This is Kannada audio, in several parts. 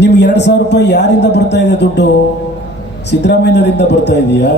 ನಿಮ್ಗೆ 2,000 ರೂಪಾಯಿ ಯಾರಿಂದ ಬರ್ತಾ ಇದೆ ದುಡ್ಡು? ಸಿದ್ದರಾಮಯ್ಯನವರಿಂದ ಬರ್ತಾ ಇದೆಯಾ?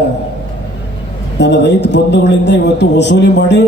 ನನ್ನ ರೈತ ಬಂಧುಗಳಿಂದ ಇವತ್ತು ವಸೂಲಿ ಮಾಡಿ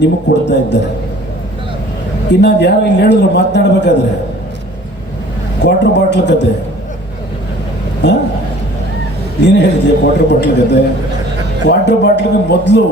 ನಿಮಗೆ ಕೊಡ್ತಾ ಇದ್ದಾರೆ. ಇನ್ನು ಯಾರು ಇಲ್ಲಿ ಹೇಳಿದ್ರು ಮಾತನಾಡಬೇಕಾದ್ರೆ ಕ್ವಾರ್ಟರ್ ಬಾಟ್ಲ್ ಕತೆ, ನೀನು ಹೇಳಿದ್ದೆ ಕ್ವಾರ್ಟರ್ ಬಾಟ್ಲ್ ಕತೆ. ಕ್ವಾರ್ಟರ್ ಬಾಟ್ಲಿಗೆ ಮೊದಲು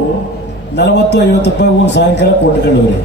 40-50 ರೂಪಾಯಿ ಹೋಗಿ ಸಾಯಂಕಾಲ ಕೊಂಡ್ಕೊಳ್ಳೋರಿ.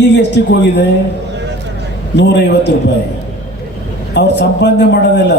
ಈಗ ಎಷ್ಟಕ್ಕೆ ಹೋಗಿದೆ? 150 ರೂಪಾಯಿ. ಅವ್ರು ಸಂಪಾದನೆ ಮಾಡೋದಿಲ್ಲ.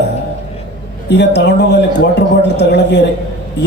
ಈಗ ತಗೊಂಡೋಗಲ್ಲಿ ಕ್ವಾರ್ಟರ್ ಬಾಟ್ಲ್ ತಗೊಳ್ಳೋಕ್ಕೆ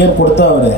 ಏನು ಕೊಡ್ತಾವ್ರೆ,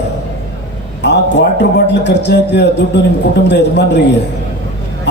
ಆ ಕ್ವಾರ್ಟರ್ ಬಾಟ್ಲ್ ಖರ್ಚಾಯ್ತಿದ ದುಡ್ಡು ನಿಮ್ಮ ಕುಟುಂಬದ ಯಜಮಾನರಿಗೆ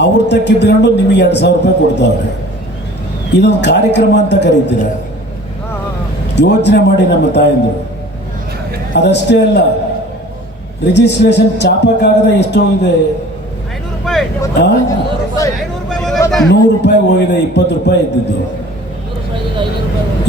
ಅವ್ರು ತಕ್ಕಿದ್ಕೊಂಡು ನಿಮಗೆ 2,000 ರೂಪಾಯಿ ಕೊಡ್ತಾವ್ರೆ. ಇದೊಂದು ಕಾರ್ಯಕ್ರಮ ಅಂತ ಕರೀತೀರ? ಯೋಚನೆ ಮಾಡಿ ನಮ್ಮ ತಾಯಂದರು. ಅದಷ್ಟೇ ಅಲ್ಲ, ರಿಜಿಸ್ಟ್ರೇಷನ್ ಚಾಪಕ್ಕಾಗದ ಎಷ್ಟು ಹೋಗಿದೆ? 100 ರೂಪಾಯಿ ಹೋಗಿದೆ. 20 ರೂಪಾಯಿ ಇದ್ದಿದ್ದು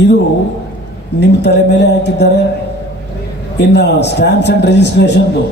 ಇದು ನಿಮ್ಮ ತಲೆ ಮೇಲೆ ಹಾಕಿದ್ದಾರೆ. ಇನ್ನು ಸ್ಟ್ಯಾಂಪ್ಸ್ ಆ್ಯಂಡ್ ರಿಜಿಸ್ಟ್ರೇಷನ್ದು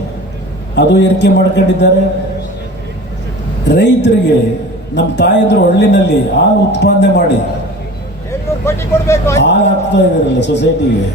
ಅದು ಏರಿಕೆ ಮಾಡ್ಕೊಂಡಿದ್ದಾರೆ. ರೈತರಿಗೆ ನಮ್ಮ ತಾಯಂದರು ಹಳ್ಳಿನಲ್ಲಿ ಹಾಲು ಉತ್ಪಾದನೆ ಮಾಡಿ ಹಾಲು ಹಾಕ್ತಾ ಇದ್ದಾರಲ್ಲ ಸೊಸೈಟಿಗೆ,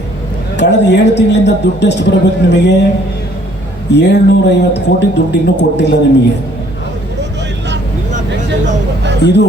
ಕಳೆದ 7 ತಿಂಗಳಿಂದ ದುಡ್ಡು ಎಷ್ಟು ಬರಬೇಕು ನಿಮಗೆ? 750 ಕೋಟಿ ದುಡ್ಡು ಇನ್ನೂ ಕೊಟ್ಟಿಲ್ಲ ನಿಮಗೆ. ಇದು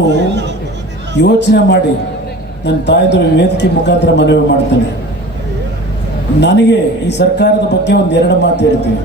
ಯೋಚನೆ ಮಾಡಿ. ನನ್ನ ತಾಯಂದರು ವೇದಿಕೆ ಮುಖಾಂತರ ಮನವಿ ಮಾಡ್ತೇನೆ. ನನಗೆ ಈ ಸರ್ಕಾರದ ಬಗ್ಗೆ 1-2 ಮಾತು ಹೇಳ್ತೀನಿ.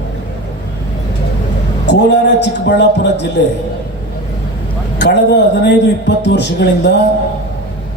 ಕೋಲಾರ ಚಿಕ್ಕಬಳ್ಳಾಪುರ ಜಿಲ್ಲೆ ಕಳೆದ 15-20 ವರ್ಷಗಳಿಂದ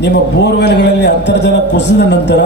ನಿಮ್ಮ ಬೋರ್ವೆಲ್ಗಳಲ್ಲಿ ಅಂತರ್ಜಲ ಕುಸಿದ ನಂತರ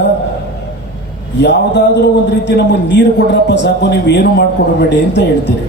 ಯಾವುದಾದ್ರೂ ಒಂದು ರೀತಿ ನಮಗೆ ನೀರು ಕೊಡ್ರಪ್ಪ ಸಾಕು, ನೀವು ಏನು ಮಾಡಿಕೊಡ್ಬೇಡಿ ಅಂತ ಹೇಳ್ತೀರಿ.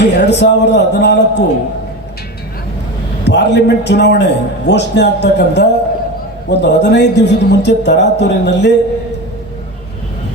2014 ಪಾರ್ಲಿಮೆಂಟ್ ಚುನಾವಣೆ ಘೋಷಣೆ ಆಗ್ತಕ್ಕಂಥ ಒಂದು 15 ದಿವಸದ ಮುಂಚೆ ತರಾತೂರಿನಲ್ಲಿ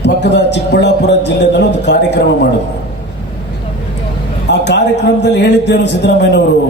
ಪಕ್ಕದ ಚಿಕ್ಕಬಳ್ಳಾಪುರ ಜಿಲ್ಲೆಯಲ್ಲಿ ಒಂದು ಕಾರ್ಯಕ್ರಮ ಮಾಡಿದ್ರು. ಆ ಕಾರ್ಯಕ್ರಮದಲ್ಲಿ ಹೇಳಿದ್ದೇನು, ಸಿದ್ದರಾಮಯ್ಯನವರು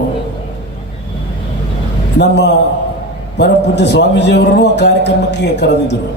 ನಮ್ಮ ಪರಮಪೂಜ್ಯ ಸ್ವಾಮೀಜಿಯವರನ್ನು ಆ ಕಾರ್ಯಕ್ರಮಕ್ಕೆ ಕರೆದಿದ್ದರು.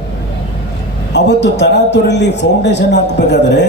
ಅವತ್ತು ತರಾತೂರಲ್ಲಿ ಫೌಂಡೇಶನ್ ಹಾಕಬೇಕಾದ್ರೆ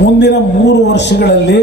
ಮುಂದಿನ 3 ವರ್ಷಗಳಲ್ಲಿ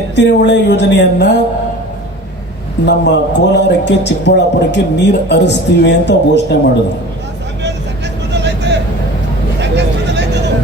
ಎತ್ತಿನ ಹೊಳೆ ಯೋಜನೆಯನ್ನು ನಮ್ಮ ಕೋಲಾರಕ್ಕೆ ಚಿಕ್ಕಬಳ್ಳಾಪುರಕ್ಕೆ ನೀರು ಹರಿಸ್ತೀವಿ ಅಂತ ಘೋಷಣೆ ಮಾಡಿದ್ರು.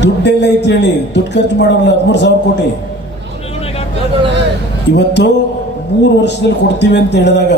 ದುಡ್ಡೆಲ್ಲ ಐತೆ ಹೇಳಿ ದುಡ್ಡು ಖರ್ಚು ಮಾಡೋಲ್ಲ. 13,000 ಕೋಟಿ ಇವತ್ತು 3 ವರ್ಷದಲ್ಲಿ ಕೊಡ್ತೀವಿ ಅಂತ ಹೇಳಿದಾಗ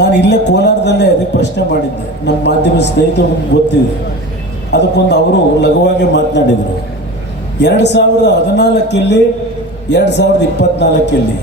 ನಾನು ಇಲ್ಲೇ ಕೋಲಾರದಲ್ಲೇ ಅದಕ್ಕೆ ಪ್ರಶ್ನೆ ಮಾಡಿದ್ದೆ. ನಮ್ಮ ಮಾಧ್ಯಮ ಸ್ನೇಹಿತರು ಗೊತ್ತಿದೆ, ಅದಕ್ಕೊಂದು ಅವರು ಲಘುವಾಗಿ ಮಾತನಾಡಿದರು. 2014 2024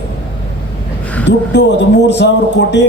ದುಡ್ಡು 13,000 ಕೋಟಿ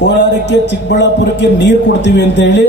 ಕೋಲಾರಕ್ಕೆ ಚಿಕ್ಕಬಳ್ಳಾಪುರಕ್ಕೆ ನೀರು ಕೊಡ್ತೀವಿ ಅಂತ ಹೇಳಿ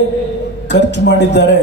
ಖರ್ಚು ಮಾಡಿದ್ದಾರೆ.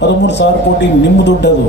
13,000 ಕೋಟಿ ನಿಮ್ಮ ದುಡ್ಡು. ಅದು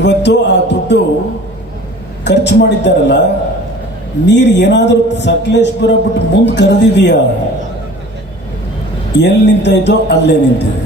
ಇವತ್ತು ಆ ದುಡ್ಡು ಖರ್ಚು ಮಾಡಿದ್ದಾರಲ್ಲ, ನೀರು ಏನಾದರೂ ಸಕಲೇಶ್ಪುರ ಬಿಟ್ಟು ಮುಂದೆ ಕರೆದಿದೆಯಾ? ಎಲ್ಲಿ ನಿಂತಾಯ್ತೋ ಅಲ್ಲೇ ನಿಂತಿದೆ.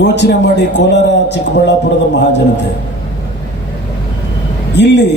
ಯೋಚನೆ ಮಾಡಿ ಕೋಲಾರ ಚಿಕ್ಕಬಳ್ಳಾಪುರದ ಮಹಾಜನತೆ. ಇಲ್ಲಿ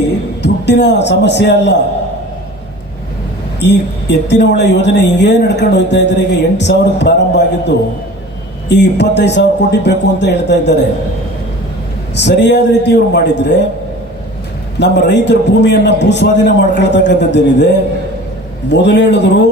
ದುಡ್ಡಿನ ಸಮಸ್ಯೆ ಅಲ್ಲ. ಈ ಎತ್ತಿನ ಹೊಳೆ ಯೋಜನೆ ಹೀಗೇ ನಡ್ಕೊಂಡು ಹೋಗ್ತಾ ಇದ್ದಾರೆ. ಈಗ 8,000 ಪ್ರಾರಂಭ ಆಗಿದ್ದು ಈ 25,000 ಕೋಟಿ ಬೇಕು ಅಂತ ಹೇಳ್ತಾ ಇದ್ದಾರೆ. ಸರಿಯಾದ ರೀತಿ ಇವರು ಮಾಡಿದರೆ ನಮ್ಮ ರೈತರ ಭೂಮಿಯನ್ನು ಭೂಸ್ವಾಧೀನ ಮಾಡ್ಕೊಳ್ತಕ್ಕಂಥದ್ದೇನಿದೆ. ಮೊದಲು ಹೇಳಿದ್ರು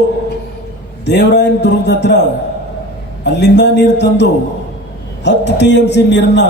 ದೇವರಾಯನ ದುರ್ಗದ ಹತ್ರ ಅಲ್ಲಿಂದ ನೀರು ತಂದು 10 TMC ನೀರನ್ನು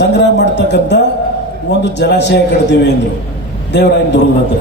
ಸಂಗ್ರಹ ಮಾಡ್ತಕ್ಕಂಥ ಒಂದು ಜಲಾಶಯ ಕಟ್ತೀವಿ ಅಂದರು ದೇವರಾಯನ ದುರ್ಗದ ಹತ್ರ.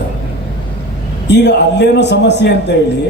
ಈಗ ಅಲ್ಲೇನೋ ಸಮಸ್ಯೆ ಅಂತ ಹೇಳಿ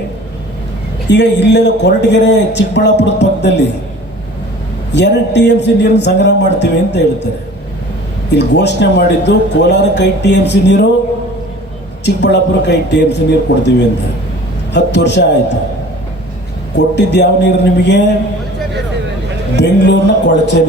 ಈಗ ಇಲ್ಲೆಲ್ಲ ಕೊರಟಗೆರೆ ಚಿಕ್ಕಬಳ್ಳಾಪುರದ ಪಕ್ಕದಲ್ಲಿ 2 TMC ನೀರನ್ನು ಸಂಗ್ರಹ ಮಾಡ್ತೀವಿ ಅಂತ ಹೇಳ್ತಾರೆ. ಇಲ್ಲಿ ಘೋಷಣೆ ಮಾಡಿದ್ದು ಕೋಲಾರಕ್ಕೆ 5 TMC ನೀರು, ಚಿಕ್ಕಬಳ್ಳಾಪುರಕ್ಕೆ 5 TMC ನೀರು ಕೊಡ್ತೀವಿ ಅಂತ. 10 ವರ್ಷ ಆಯಿತು. ಕೊಟ್ಟಿದ್ದು ಯಾವ ನೀರು ನಿಮಗೆ? ಬೆಂಗಳೂರಿನ ಕೊಳಚೆ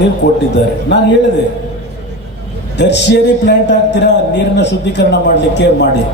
ನೀರು ಕೊಟ್ಟಿದ್ದಾರೆ. ನಾನು ಹೇಳಿದೆ, ಟರ್ಷಿಯರಿ ಪ್ಲ್ಯಾಂಟ್ ಹಾಕ್ತೀರಾ ನೀರನ್ನ ಶುದ್ಧೀಕರಣ ಮಾಡಲಿಕ್ಕೆ ಮಾಡಿ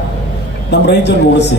ನಮ್ಮ ರೈತರನ್ನು ಉಳಿಸಿ.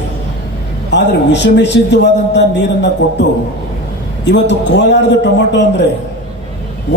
ಆದರೆ ವಿಷಮಿಶ್ರಿತವಾದಂಥ ನೀರನ್ನು ಕೊಟ್ಟು ಇವತ್ತು ಕೋಲಾರದ ಟೊಮೊಟೊ ಅಂದರೆ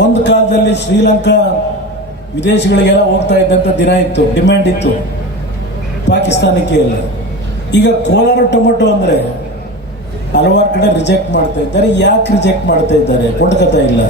ಒಂದು ಕಾಲದಲ್ಲಿ ಶ್ರೀಲಂಕಾ ವಿದೇಶಗಳಿಗೆಲ್ಲ ಹೋಗ್ತಾ ಇದ್ದಂಥ ದಿನ ಇತ್ತು, ಡಿಮ್ಯಾಂಡ್ ಇತ್ತು, ಪಾಕಿಸ್ತಾನಕ್ಕೆ ಎಲ್ಲ. ಈಗ ಕೋಲಾರ ಟೊಮೊಟೊ ಅಂದರೆ ಹಲವಾರು ಕಡೆ ರಿಜೆಕ್ಟ್ ಮಾಡ್ತಾ ಇದ್ದಾರೆ. ಯಾಕೆ ರಿಜೆಕ್ಟ್ ಮಾಡ್ತಾ ಇದ್ದಾರೆ? ಕೊಂಡ್ಕೊತಾ ಇಲ್ಲ.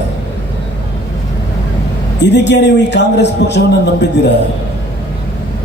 ಇದಕ್ಕೆ ನೀವು ಈ ಕಾಂಗ್ರೆಸ್ ಪಕ್ಷವನ್ನು ನಂಬಿದ್ದೀರಾ?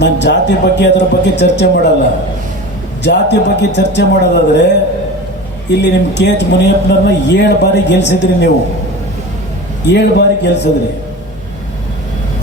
ನಾನು ಜಾತಿ ಬಗ್ಗೆ ಅದರ ಬಗ್ಗೆ ಚರ್ಚೆ ಮಾಡಲ್ಲ. ಜಾತಿ ಬಗ್ಗೆ ಚರ್ಚೆ ಮಾಡೋದಾದರೆ ಇಲ್ಲಿ ನಿಮ್ಮ ಕೆ ಎಚ್ ಮುನಿಯಪ್ಪನವ್ರನ್ನ 7 ಬಾರಿ ಗೆಲ್ಸಿದ್ರಿ ನೀವು, 7 ಬಾರಿ ಗೆಲ್ಸಿದ್ರಿ.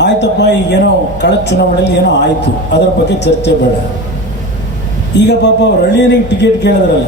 ಆಯ್ತಪ್ಪ, ಈಗೇನೋ ಕಳೆದ ಚುನಾವಣೆಯಲ್ಲಿ ಏನೋ ಆಯಿತು, ಅದರ ಬಗ್ಗೆ ಚರ್ಚೆ ಬೇಡ. ಈಗ ಪಾಪ ಅವ್ರು ಹಳ್ಳಿಯನಿಗೆ ಟಿಕೆಟ್ ಕೇಳಿದ್ರಲ್ಲ,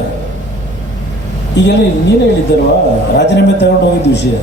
ಈಗೆಲ್ಲ ನೀನೇ ಹೇಳಿದ್ದಲ್ವಾ ರಾಜೀನಾಮೆ ತಗೊಂಡು ಹೋಗಿದ್ದ ವಿಷಯ.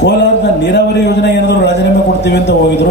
ಕೋಲಾರದ ನೀರಾವರಿ ಯೋಜನೆ ಏನಾದರೂ ರಾಜೀನಾಮೆ ಕೊಡ್ತೀವಿ ಅಂತ ಹೋಗಿದ್ರು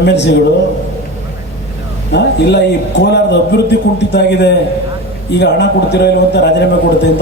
MLCಗಳು. ಇಲ್ಲ, ಈ ಕೋಲಾರದ ಅಭಿವೃದ್ಧಿ ಕುಂಠಿತ ಆಗಿದೆ, ಈಗ ಹಣ ಕೊಡ್ತಿರೋ ಇಲ್ವ ಅಂತ ರಾಜೀನಾಮೆ ಕೊಡ್ತೀವಿ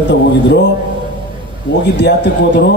ಅಂತ ಹೋಗಿದ್ದು ಯಾತಕ್ಕೆ ಹೋದರು?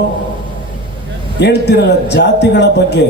ಹೇಳ್ತಿರಲ್ಲ ಜಾತಿಗಳ ಬಗ್ಗೆ.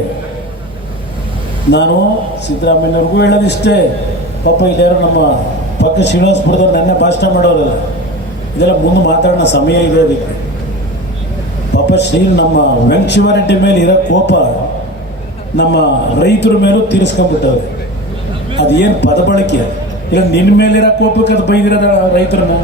ನಾನು ಸಿದ್ದರಾಮಯ್ಯವ್ರಿಗೂ ಹೇಳೋದಿಷ್ಟೇ, ಪಾಪ ಇಲ್ಲಾರು ನಮ್ಮ ಪಕ್ಕ ಶ್ರೀನಿವಾಸಪುರದವ್ರು ನನ್ನ ಭಾಷಣ ಮಾಡೋರಲ್ಲ, ಇದೆಲ್ಲ ಮುಂದೆ ಮಾತಾಡೋಣ ಸಮಯ ಇದೆ ಅದಕ್ಕೆ. ಪಾಪ ನಮ್ಮ ವೆಂಕಟಶಿವರೆಡ್ಡಿ ಮೇಲೆ ಇರೋ ಕೋಪ ನಮ್ಮ ರೈತರ ಮೇಲೂ ತೀರಿಸ್ಕೊಂಡ್ಬಿಟ್ಟವ್ರೆ. ಅದೇನು ಪದ ಬಳಕೆ? ಇಲ್ಲ ನಿನ್ನ ಮೇಲಿರೋ ಕೋಪಕ್ಕೆ ಅದು ಬೈದಿರೋದ ರೈತರನ್ನ,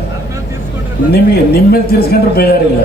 ನಿಮ್ಮ ಮೇಲೆ ತೀರಿಸ್ಕೊಂಡ್ರೆ ಬೇಜಾರಿಲ್ಲ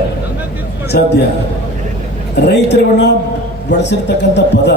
ಸಾಧ್ಯ. ರೈತರುಗಳನ್ನ ಬಳಸಿರ್ತಕ್ಕಂಥ ಪದ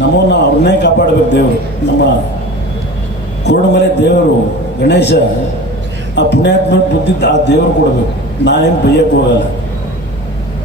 ನಮ್ಮನ್ನ ಅವ್ರನ್ನೇ ಕಾಪಾಡಬೇಕು ದೇವರು. ನಮ್ಮ ಕುರುಡಮಲೆ ದೇವರು ಗಣೇಶ, ಆ ಪುಣ್ಯಾತ್ಮ ಬುದ್ಧಿದ್ದು ಆ ದೇವರು ಕೊಡಬೇಕು. ನಾನೇನು ಬೈಯಕ್ಕೆ ಹೋಗಲ್ಲ.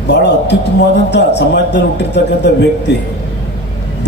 ಭಾಳ ಅತ್ಯುತ್ತಮವಾದಂಥ ಸಮಾಜದಲ್ಲಿ ಹುಟ್ಟಿರ್ತಕ್ಕಂಥ ವ್ಯಕ್ತಿ,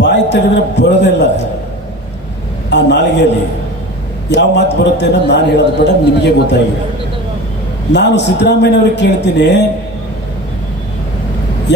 ಬಾಯಿ ತೆಗೆದ್ರೆ ಬರೋದಿಲ್ಲ. ಆ ನಾಲಿಗೆಯಲ್ಲಿ ಯಾವ ಮಾತು ಬರುತ್ತೆ ಅನ್ನೋದು ನಾನು ಹೇಳೋದು ಬೇಡ, ನಿಮಗೆ ಗೊತ್ತಾಗಿದೆ. ನಾನು ಸಿದ್ದರಾಮಯ್ಯವ್ರಿಗೆ ಕೇಳ್ತೀನಿ,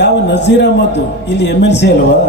ಯಾವ ನಜೀರ್ ಅಹಮದ್ ಇಲ್ಲಿ MLC ಅಲ್ವಾ,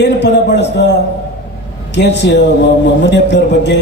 ಏನು ಪದ ಬಳಸ್ದ ಕೆ ಎಚ್ ಮುನಿಯಪ್ಪನವ್ರ ಬಗ್ಗೆ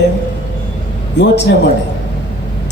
ಯೋಚನೆ ಮಾಡಿ.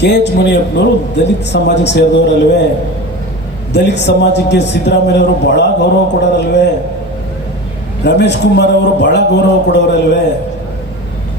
ಕೆ ಎಚ್ ಮುನಿಯಪ್ಪನವರು ದಲಿತ ಸಮಾಜಕ್ಕೆ ಸೇರಿದವರಲ್ವೇ? ದಲಿತ ಸಮಾಜಕ್ಕೆ ಸಿದ್ದರಾಮಯ್ಯವರು ಬಹಳ ಗೌರವ ಕೊಡೋರಲ್ವೇ? ರಮೇಶ್ ಕುಮಾರ್ ಅವರು ಬಹಳ ಗೌರವ ಕೊಡೋರಲ್ವೇ?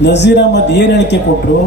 ನಜೀರ್ ಅಹಮದ್ ಏನು ಹೇಳಿಕೆ ಕೊಟ್ಟರು?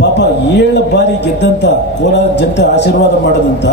ಪಾಪ 7 ಬಾರಿ ಗೆದ್ದಂಥ ಕೋಲಾರ ಜನತೆ ಆಶೀರ್ವಾದ ಮಾಡೋದಂಥ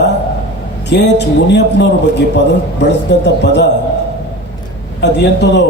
ಕೆ ಎಚ್ ಮುನಿಯಪ್ಪನವ್ರ ಬಗ್ಗೆ ಬಳಸಿದಂಥ ಪದ ಅದು ಎಂಥದೋ.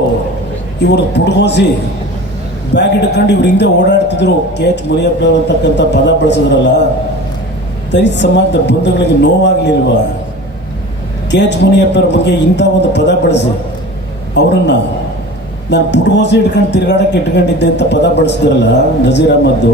ಇವರು ಪುಡ್ಗೋಸಿ ಬ್ಯಾಗ್ ಹಿಡ್ಕೊಂಡು ಇವ್ರ ಹಿಂದೆ ಓಡಾಡ್ತಿದ್ರು. ಕೆ ಎಚ್ ಮುನಿಯಪ್ಪನವ್ರು ಅಂತಕ್ಕಂಥ ಪದ ಬಳಸಿದ್ರಲ್ಲ, ದಲಿತ ಸಮಾಜದ ಬಂಧುಗಳಿಗೆ ನೋವಾಗಲಿಲ್ವಾ? ಕೆ ಎಚ್ ಮುನಿಯಪ್ಪನವ್ರ ಬಗ್ಗೆ ಇಂಥ ಒಂದು ಪದ ಬಳಸಿ ಅವರನ್ನು ನಾನು ಪುಟ್ಗೋಸಿ ಹಿಡ್ಕೊಂಡು ತಿರುಗಾಡಕ್ಕೆ ಇಟ್ಕೊಂಡಿದ್ದೆ ಅಂತ ಪದ ಬಳಸಿದ್ರಲ್ಲ ನಜೀರ್ ಅಹಮದ್,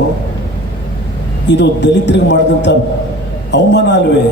ಇದು ದಲಿತರಿಗೆ ಮಾಡಿದಂಥ ಅವಮಾನ ಅಲ್ವೇ?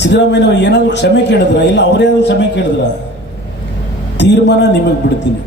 ಸಿದ್ದರಾಮಯ್ಯನವ್ರು ಏನಾದರೂ ಕ್ಷಮೆ ಕೇಳಿದ್ರ? ಇಲ್ಲ ಅವರೇನಾದರೂ ಕ್ಷಮೆ ಕೇಳಿದ್ರ? ತೀರ್ಮಾನ ನಿಮಗೆ ಬಿಡ್ತೀನಿ,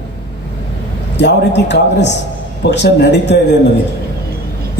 ಯಾವ ರೀತಿ ಕಾಂಗ್ರೆಸ್ ಪಕ್ಷ ನಡೀತಾ ಇದೆ ಅನ್ನೋದು.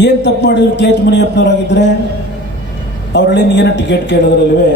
ಏನು ತಪ್ಪು ಮಾಡಿದ್ರು ಕೆ ಎಚ್ ಮುನಿಯಪ್ಪನವರಾಗಿದ್ದರೆ? ಅವ್ರ ಹಳ್ಳಿನಿಗೆ ಏನೋ ಟಿಕೆಟ್ ಕೇಳಿದ್ರಲ್ವೇ?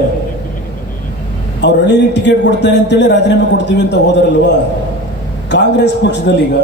ಅವ್ರ ಹಳ್ಳಿಗೆ ಟಿಕೆಟ್ ಕೊಡ್ತಾರೆ ಅಂತೇಳಿ ರಾಜೀನಾಮೆ ಕೊಡ್ತೀವಿ ಅಂತ ಹೋದರಲ್ವ? ಕಾಂಗ್ರೆಸ್ ಪಕ್ಷದಲ್ಲಿ ಈಗ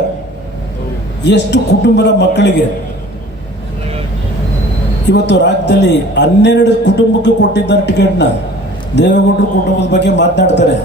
ಎಷ್ಟು ಕುಟುಂಬದ ಮಕ್ಕಳಿಗೆ ಇವತ್ತು ರಾಜ್ಯದಲ್ಲಿ 12 ಕುಟುಂಬಕ್ಕೆ ಕೊಟ್ಟಿದ್ದಾರೆ ಟಿಕೆಟ್ನ. ದೇವೇಗೌಡರು ಕುಟುಂಬದ ಬಗ್ಗೆ ಮಾತನಾಡ್ತಾರೆ,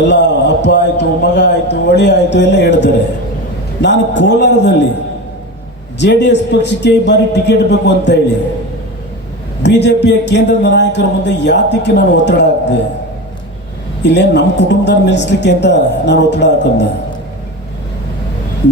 ಎಲ್ಲ ಅಪ್ಪ ಆಯಿತು, ಮಗ ಆಯಿತು, ಒಳಿ ಆಯಿತು ಎಲ್ಲ ಹೇಳ್ತಾರೆ. ನಾನು ಕೋಲಾರದಲ್ಲಿ JDS ಪಕ್ಷಕ್ಕೆ ಈ ಬಾರಿ ಟಿಕೆಟ್ ಬೇಕು ಅಂತ ಹೇಳಿ BJPಯ ಕೇಂದ್ರದ ನಾಯಕರ ಮುಂದೆ ಯಾತಕ್ಕೆ ನಾನು ಒತ್ತಡ ಹಾಕಿದೆ? ಇಲ್ಲೇನು ನಮ್ಮ ಕುಟುಂಬದವ್ರು ನಿಲ್ಲಿಸ್ಲಿಕ್ಕೆ ಅಂತ ನಾನು ಒತ್ತಡ ಹಾಕಂದ?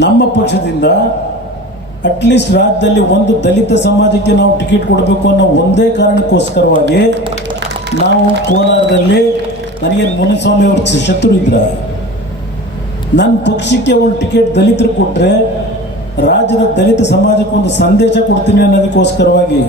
ನಮ್ಮ ಪಕ್ಷದಿಂದ ಅಟ್ಲೀಸ್ಟ್ ರಾಜ್ಯದಲ್ಲಿ ಒಂದು ದಲಿತ ಸಮಾಜಕ್ಕೆ ನಾವು ಟಿಕೆಟ್ ಕೊಡಬೇಕು ಅನ್ನೋ ಒಂದೇ ಕಾರಣಕ್ಕೋಸ್ಕರವಾಗಿ ನಾವು ಕೋಲಾರದಲ್ಲಿ, ನನಗೆ ಮುನಿಸ್ವಾಮಿ ಅವ್ರ ಶತ್ರು ಇದ್ರ, ನನ್ನ ಪಕ್ಷಕ್ಕೆ ಒಂದು ಟಿಕೆಟ್ ದಲಿತರು ಕೊಟ್ಟರೆ ರಾಜ್ಯದ ದಲಿತ ಸಮಾಜಕ್ಕೆ ಒಂದು ಸಂದೇಶ ಕೊಡ್ತೀನಿ ಅನ್ನೋದಕ್ಕೋಸ್ಕರವಾಗಿ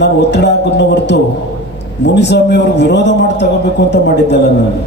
ನಾನು ಒತ್ತಡ ಹಾಕೋದನ್ನ ಹೊರತು ಮುನಿಸ್ವಾಮಿ ಅವ್ರಿಗೆ ವಿರೋಧ ಮಾಡಿ ತಗೋಬೇಕು ಅಂತ ಮಾಡಿದ್ದಲ್ಲ. ನಾನು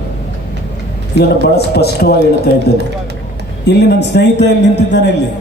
ಇದನ್ನು ಭಾಳ ಸ್ಪಷ್ಟವಾಗಿ ಹೇಳ್ತಾ ಇದ್ದೇನೆ. ಇಲ್ಲಿ ನನ್ನ ಸ್ನೇಹಿತ ಇಲ್ಲಿ ನಿಂತಿದ್ದಾನೆ, ಇಲ್ಲಿ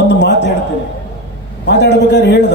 ಒಂದು ಮಾತು ಹೇಳ್ತೇನೆ. ಮಾತಾಡ್ಬೇಕಾದ್ರೆ ಹೇಳ್ದ,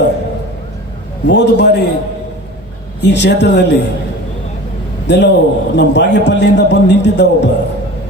ಹೋದ ಬಾರಿ ಈ ಕ್ಷೇತ್ರದಲ್ಲಿ ಎಲ್ಲೋ ನಮ್ಮ ಬಾಗೇಪಲ್ಲಿಯಿಂದ ಬಂದು ನಿಂತಿದ್ದ ಒಬ್ಬ,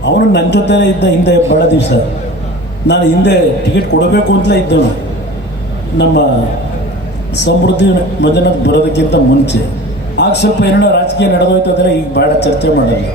ಅವನು ನನ್ನ ಜೊತೆಲೇ ಇದ್ದ ಹಿಂದೆ ಭಾಳ ದಿವಸ. ನಾನು ಹಿಂದೆ ಟಿಕೆಟ್ ಕೊಡಬೇಕು ಅಂತಲೇ ಇದ್ದವನು, ನಮ್ಮ ಸಮೃದ್ಧಿ ಮಂಜುನಾಥ್ ಬರೋದಕ್ಕಿಂತ ಮುಂಚೆ. ಆಗ ಸ್ವಲ್ಪ ಏನೋ ರಾಜಕೀಯ ನಡೆದೋಯ್ತು ಅಂದರೆ ಈಗ ಭಾಳ ಚರ್ಚೆ ಮಾಡಲ್ಲ.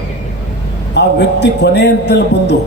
ಆ ವ್ಯಕ್ತಿ ಕೊನೆ ಅಂತಲೇ ಬಂದು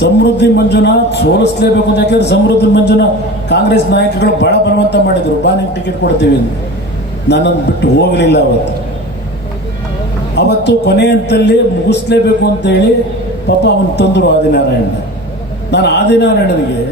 ಸಮೃದ್ಧಿ ಮಂಜುನಾಥ್ ಸೋಲಿಸಲೇಬೇಕು ಅಂತ. ಯಾಕೆಂದರೆ ಸಮೃದ್ಧಿ ಮಂಜುನಾಥ್ ಕಾಂಗ್ರೆಸ್ ನಾಯಕರುಗಳು ಭಾಳ ಬಲವಂತ ಮಾಡಿದರು, ಬಾ ನಿಮ್ಗೆ ಟಿಕೆಟ್ ಕೊಡ್ತೀವಿ ಅಂತ. ನನ್ನನ್ನು ಬಿಟ್ಟು ಹೋಗಲಿಲ್ಲ ಅವತ್ತು ಕೊನೆ ಅಂತಲ್ಲಿ ಮುಗಿಸ್ಲೇಬೇಕು ಅಂತೇಳಿ ಪಾಪ ಅವನು ತಂದರು ಆದಿನಾರಾಯಣ. ನಾನು ಆದಿನಾರಾಯಣನಿಗೆ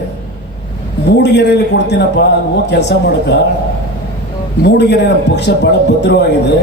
ಮೂಡಿಗೆರೆಯಲ್ಲಿ ಕೊಡ್ತೀನಪ್ಪ, ಅಲ್ಲಿ ಹೋಗಿ ಕೆಲಸ ಮಾಡಕ. ಮೂಡಿಗೆರೆ ನಮ್ಮ ಪಕ್ಷ ಭಾಳ ಭದ್ರವಾಗಿದೆ,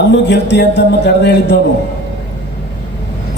ಅಲ್ಲೂ ಗೆಲ್ತಿ ಅಂತ ಕರೆದು ಹೇಳಿದ್ದವನು.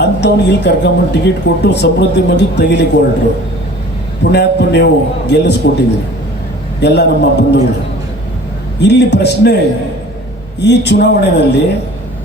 ಅಂಥವ್ನಿಗೆ ಇಲ್ಲಿ ಕರ್ಕೊಂಬಂದು ಟಿಕೆಟ್ ಕೊಟ್ಟು ಸಮೃದ್ಧಿ ಮಂಜು ತೆಗಿಲಿಕ್ಕೆ ಹೊರಟರು. ಪುಣ್ಯಾತ್ಮ ನೀವು ಗೆಲ್ಲಿಸ್ಕೊಟ್ಟಿದ್ದೀರಿ ಎಲ್ಲ ನಮ್ಮ ಬಂಧುಗಳು. ಇಲ್ಲಿ ಪ್ರಶ್ನೆ, ಈ ಚುನಾವಣೆಯಲ್ಲಿ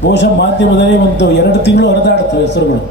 ಬಹುಶಃ ಮಾಧ್ಯಮದಲ್ಲಿ ಒಂದು 2 ತಿಂಗಳು ಹರಿದಾಡ್ತವೆ ಹೆಸರುಗಳು.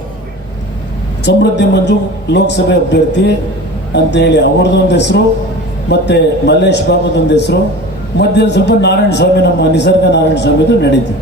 ಸಮೃದ್ಧಿ ಮಂಜು ಲೋಕಸಭೆ ಅಭ್ಯರ್ಥಿ ಅಂತೇಳಿ ಅವ್ರದ್ದೊಂದು ಹೆಸರು, ಮತ್ತು ಮಲ್ಲೇಶ್ ಬಾಬುದೊಂದು ಹೆಸರು, ಮಧ್ಯ ಸ್ವಲ್ಪ ನಾರಾಯಣ ಸ್ವಾಮಿ, ನಮ್ಮ ನಿಸರ್ಗ ನಾರಾಯಣ ಸ್ವಾಮಿದು ನಡೀತು.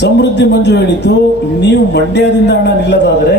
ಸಮೃದ್ಧಿ ಮಂಜು ಹೇಳಿತು, ನೀವು ಮಂಡ್ಯದಿಂದ ಹಣ ನಿಲ್ಲದಾದರೆ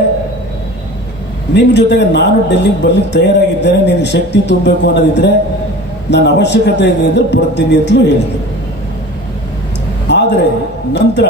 ನಿಮ್ಮ ಜೊತೆಗೆ ನಾನು ಡೆಲ್ಲಿಗೆ ಬರ್ಲಿಕ್ಕೆ ತಯಾರಾಗಿದ್ದೇನೆ, ನಿನಗೆ ಶಕ್ತಿ ತುಂಬಬೇಕು ಅನ್ನೋದಿದ್ದರೆ ನನ್ನ ಅವಶ್ಯಕತೆ ಇದೆ ಅಂದರೆ ಬರ್ತೀನಿ ಅಂತಲೂ ಹೇಳಿದೆ. ಆದರೆ ನಂತರ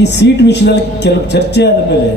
ಈ ಸೀಟ್ ವಿಷಯದಲ್ಲಿ ಕೆಲವು ಚರ್ಚೆ ಆದ ಮೇಲೆ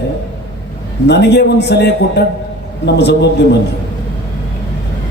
ನನಗೆ ಒಂದು ಸಲಹೆ ಕೊಟ್ಟ ನಮ್ಮ ಸಮೃದ್ಧಿ ಮಂಜು.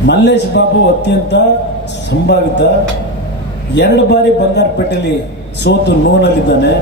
ಮಲ್ಲೇಶ್ ಬಾಬು ಅತ್ಯಂತ ಸಂಭಾವಿತ, 2 ಬಾರಿ ಬಂಗಾರಪೇಟೆಯಲ್ಲಿ ಸೋತು ನೋನಲ್ಲಿದ್ದಾನೆ.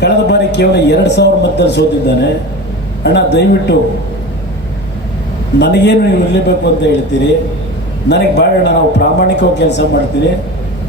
ಕಳೆದ ಬಾರಿ ಕೇವಲ 2000 ಮತದಲ್ಲಿ ಸೋತಿದ್ದಾನೆ. ಅಣ್ಣ ದಯವಿಟ್ಟು ನನಗೇನು ನೀವು ಇರಲೇಬೇಕು ಅಂತ ಹೇಳ್ತೀರಿ, ನನಗೆ ಬೇಡ, ನಾವು ಪ್ರಾಮಾಣಿಕವಾಗಿ ಕೆಲಸ ಮಾಡ್ತೀರಿ,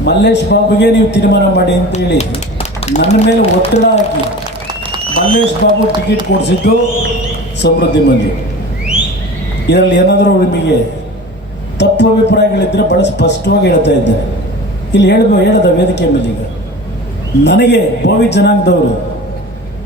ಮಲ್ಲೇಶ್ ಬಾಬುಗೆ ನೀವು ತೀರ್ಮಾನ ಮಾಡಿ ಅಂತೇಳಿ ನನ್ನ ಮೇಲೆ ಒತ್ತಡ ಹಾಕಿ ಮಲ್ಲೇಶ್ ಬಾಬು ಟಿಕೆಟ್ ಕೊಡಿಸಿದ್ದು ಸಮೃದ್ಧಿ ಮಂಜು. ಇದರಲ್ಲಿ ಏನಾದರೂ ನಿಮಗೆ ತಪ್ಪು ಅಭಿಪ್ರಾಯಗಳಿದ್ದರೆ ಭಾಳ ಸ್ಪಷ್ಟವಾಗಿ ಹೇಳ್ತಾ ಇದ್ದಾರೆ. ಇಲ್ಲಿ ಹೇಳ್ದ ವೇದಿಕೆ ಮೇಲೆ ಈಗ ನನಗೆ ಬೋವಿ ಜನಾಂಗದವರು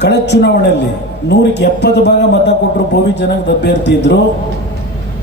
ಕಳೆದ ಚುನಾವಣೆಯಲ್ಲಿ 100ಕ್ಕೆ 70 ಭಾಗ ಮತ ಕೊಟ್ಟರು ಬೋವಿ ಜನಾಂಗದ ಅಭ್ಯರ್ಥಿ ಇದ್ದರು.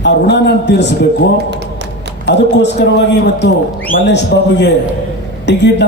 ಆ ಋಣ ನಾನು ತೀರಿಸಬೇಕು, ಅದಕ್ಕೋಸ್ಕರವಾಗಿ ಇವತ್ತು ಮಲ್ಲೇಶ್ ಬಾಬುಗೆ ಟಿಕೆಟ್ನ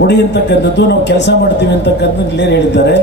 ಕೊಡಿ ಅಂತಕ್ಕಂಥದ್ದು, ನಾವು ಕೆಲಸ ಮಾಡ್ತೀವಿ ಅಂತಕ್ಕಂಥದ್ದು ಇಲ್ಲೇ ಹೇಳಿದ್ದಾರೆ.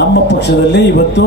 ನಮ್ಮ ಪಕ್ಷದಲ್ಲಿ ಇವತ್ತು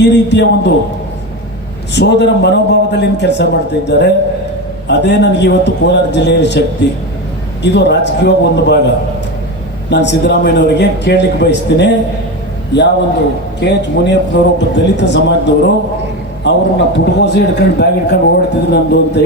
ಈ ರೀತಿಯ ಒಂದು ಸೋದರ ಮನೋಭಾವದಲ್ಲಿ ಕೆಲಸ ಮಾಡ್ತಾ ಇದ್ದಾರೆ. ಅದೇ ನನಗೆ ಇವತ್ತು ಕೋಲಾರ ಜಿಲ್ಲೆಯಲ್ಲಿ ಶಕ್ತಿ. ಇದು ರಾಜಕೀಯವಾಗಿ ಒಂದು ಭಾಗ. ನಾನು ಸಿದ್ದರಾಮಯ್ಯನವರಿಗೆ ಕೇಳಲಿಕ್ಕೆ ಬಯಸ್ತೀನಿ, ಯಾವೊಂದು KH ಮುನಿಯಪ್ಪನವರು ಒಬ್ಬ ದಲಿತ ಸಮಾಜದವರು ಅವ್ರನ್ನ ಪುಟ್ಕೋಸಿ ಹಿಡ್ಕೊಂಡು ಬ್ಯಾಗ್ ಹಿಡ್ಕೊಂಡು ಓಡ್ತಿದ್ರು ನಂದು ಅಂತ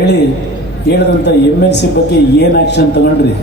ಹೇಳಿದಂಥ MLC ಬಗ್ಗೆ ಏನು ಆ್ಯಕ್ಷನ್ ತಗೊಂಡ್ರಿ?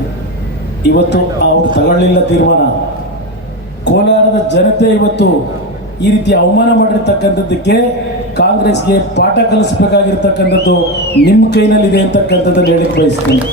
ಇವತ್ತು ಅವ್ರು ತಗೊಳ್ಳಿಲ್ಲ ತೀರ್ಮಾನ. ಕೋಲಾರದ ಜನತೆ ಇವತ್ತು ಈ ರೀತಿ ಅವಮಾನ ಮಾಡಿರ್ತಕ್ಕಂಥದ್ದಕ್ಕೆ ಕಾಂಗ್ರೆಸ್ಗೆ ಪಾಠ ಕಲಿಸ್ಬೇಕಾಗಿರ್ತಕ್ಕಂಥದ್ದು ನಿಮ್ಮ ಕೈನಲ್ಲಿದೆ ಅಂತಕ್ಕಂಥದ್ದನ್ನು ಹೇಳಿಕ್ಕೆ ಬಯಸ್ತೀನಿ.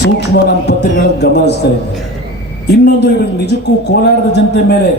ಸೂಕ್ಷ್ಮ ನನ್ನ ಪತ್ರಿಕೆಗಳನ್ನು ಗಮನಿಸ್ತಾ ಇದ್ದೆ. ಇನ್ನೊಂದು, ಇವಾಗ ನಿಜಕ್ಕೂ ಕೋಲಾರದ ಜನತೆ ಮೇಲೆ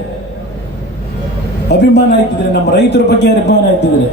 ಅಭಿಮಾನ ಇದ್ದಿದ್ರೆ, ನಮ್ಮ ರೈತರ ಬಗ್ಗೆ ಅಭಿಮಾನ ಇದ್ದಿದ್ರೆ,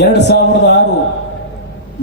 2006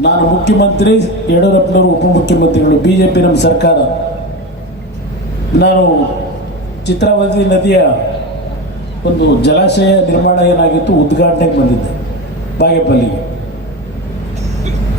ನಾನು ಮುಖ್ಯಮಂತ್ರಿ, ಯಡಿಯೂರಪ್ಪನವರು ಉಪಮುಖ್ಯಮಂತ್ರಿಗಳು, BJP ನಮ್ಮ ಸರ್ಕಾರ, ನಾನು ಚಿತ್ರಾವತಿ ನದಿಯ ಒಂದು ಜಲಾಶಯ ನಿರ್ಮಾಣ ಏನಾಗಿತ್ತು ಉದ್ಘಾಟನೆಗೆ ಬಂದಿದ್ದೆ ಬಾಗೇಪಲ್ಲಿಗೆ.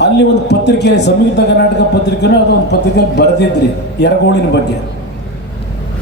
ಅಲ್ಲಿ ಒಂದು ಪತ್ರಿಕೆ, ಸಂಯುಕ್ತ ಕರ್ನಾಟಕ ಪತ್ರಿಕೆನೂ ಅದು ಒಂದು ಪತ್ರಿಕೆಯಲ್ಲಿ ಬರೆದಿದ್ರಿ ಯರಗೋಳಿನ ಬಗ್ಗೆ.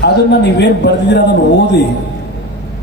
ಅದನ್ನು ನೀವೇನು ಬರೆದಿದ್ದೀರಿ ಅದನ್ನು ಓದಿ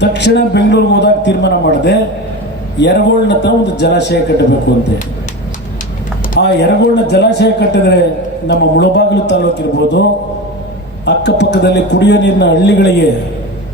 ತಕ್ಷಣ ಬೆಂಗಳೂರಿಗೆ ಹೋದಾಗ ತೀರ್ಮಾನ ಮಾಡಿದೆ, ಯರಗೋಳಿನ ಹತ್ರ ಒಂದು ಜಲಾಶಯ ಕಟ್ಟಬೇಕು ಅಂತ. ಆ ಯರಗೋಳಿನ ಜಲಾಶಯ ಕಟ್ಟಿದರೆ ನಮ್ಮ ಮುಳಬಾಗಿಲು ತಾಲೂಕಿರ್ಬೋದು, ಅಕ್ಕಪಕ್ಕದಲ್ಲಿ ಕುಡಿಯೋ ನೀರಿನ ಹಳ್ಳಿಗಳಿಗೆ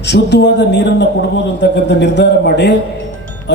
ಶುದ್ಧವಾದ ನೀರನ್ನು ಕೊಡ್ಬೋದು ಅಂತಕ್ಕಂಥ ನಿರ್ಧಾರ ಮಾಡಿ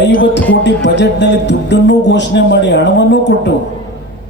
50 ಕೋಟಿ ಬಜೆಟ್ನಲ್ಲಿ ದುಡ್ಡನ್ನು ಘೋಷಣೆ ಮಾಡಿ ಹಣವನ್ನು ಕೊಟ್ಟು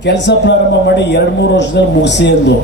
ಕೆಲಸ ಪ್ರಾರಂಭ ಮಾಡಿ 2-3 ವರ್ಷದಲ್ಲಿ ಮುಗಿಸಿ ಎಂದು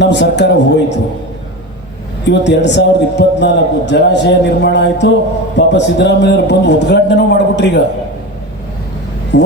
ನಮ್ಮ ಸರ್ಕಾರ ಹೋಯಿತು. ಇವತ್ತು 2024 ಜಲಾಶಯ ನಿರ್ಮಾಣ ಆಯಿತು. ಪಾಪ ಸಿದ್ದರಾಮಯ್ಯವರು ಬಂದು ಉದ್ಘಾಟನೆ ಮಾಡಿಬಿಟ್ರು. ಈಗ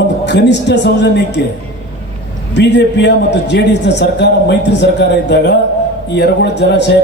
ಒಂದು ಕನಿಷ್ಠ ಸೌಜನ್ಯಕ್ಕೆ BJPಯ ಮತ್ತು JDSನ ಸರ್ಕಾರ, ಮೈತ್ರಿ ಸರ್ಕಾರ ಇದ್ದಾಗ ಈ ಯರಗೋಳ ಜಲಾಶಯ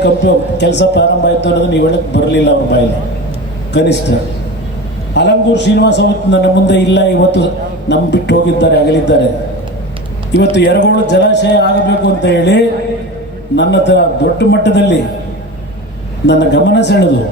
ಕೆಲಸ ಪ್ರಾರಂಭ ಆಯಿತು ಅನ್ನೋದು ನೀವು ಹೇಳಕ್ಕೆ ಬರಲಿಲ್ಲ ಅವ್ರ ಬಾಯಲ್ಲಿ. ಕನಿಷ್ಠ ಅಲಂಗೂರು ಶ್ರೀನಿವಾಸ ಅವತ್ತು ನನ್ನ ಮುಂದೆ ಇಲ್ಲ, ಇವತ್ತು ನಮ್ಮ ಬಿಟ್ಟು ಹೋಗಿದ್ದಾರೆ, ಅಗಲಿದ್ದಾರೆ. ಇವತ್ತು ಯರಗೋಳ ಜಲಾಶಯ ಆಗಬೇಕು ಅಂತ ಹೇಳಿ ನನ್ನ ದೊಡ್ಡ ಮಟ್ಟದಲ್ಲಿ ನನ್ನ ಗಮನ ಸೆಳೆದು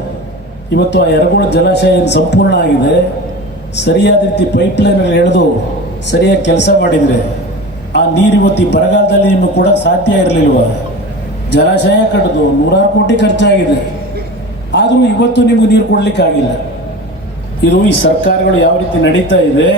ಇವತ್ತು ಆ ಯರಗೋಳ ಜಲಾಶಯ ಏನು ಸಂಪೂರ್ಣ ಆಗಿದೆ, ಸರಿಯಾದ ರೀತಿ ಪೈಪ್ಲೈನಲ್ಲಿ ಎಳೆದು ಸರಿಯಾಗಿ ಕೆಲಸ ಮಾಡಿದರೆ ಆ ನೀರು ಇವತ್ತು ಈ ಬರಗಾಲದಲ್ಲಿ ಇನ್ನು ಕೂಡ ಸಾಧ್ಯ ಇರಲಿಲ್ವ? ಜಲಾಶಯ ಕಟ್ಟಿದು 100 ಕೋಟಿ ಖರ್ಚಾಗಿದೆ, ಆದರೂ ಇವತ್ತು ನಿಮಗೆ ನೀರು ಕೊಡಲಿಕ್ಕಾಗಿಲ್ಲ. ಇದು ಈ ಸರ್ಕಾರಗಳು ಯಾವ ರೀತಿ ನಡೀತಾ ಇದೆ,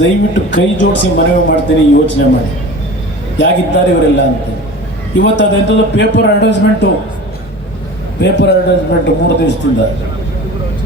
ದಯವಿಟ್ಟು ಕೈ ಜೋಡಿಸಿ ಮನವಿ ಮಾಡ್ತೀನಿ, ಯೋಚನೆ ಮಾಡಿ ಯಾಗಿದ್ದಾರೆ ಇವರೆಲ್ಲ ಅಂತ. ಇವತ್ತು ಅದೆಂಥದ್ದು ಪೇಪರ್ ಅಡ್ವರ್ಟೈಸ್ಮೆಂಟು 3 ದಿವಸದಿಂದ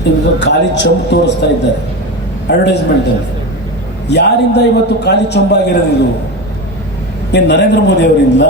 ಇದು ಖಾಲಿ ಚೊಂಬು ತೋರಿಸ್ತಾ ಇದ್ದಾರೆ ಅಡ್ವರ್ಟೈಸ್ಮೆಂಟಲ್ಲಿ. ಯಾರಿಂದ ಇವತ್ತು ಖಾಲಿ ಚೊಂಬಾಗಿರೋದು? ಇದು ಏನು ನರೇಂದ್ರ ಮೋದಿ ಅವರಿಂದ?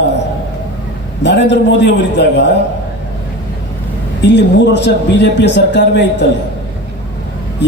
ನರೇಂದ್ರ ಮೋದಿ ಅವರಿದ್ದಾಗ ಇಲ್ಲಿ 3 ವರ್ಷ BJP ಸರ್ಕಾರವೇ ಇತ್ತಲ್ಲ,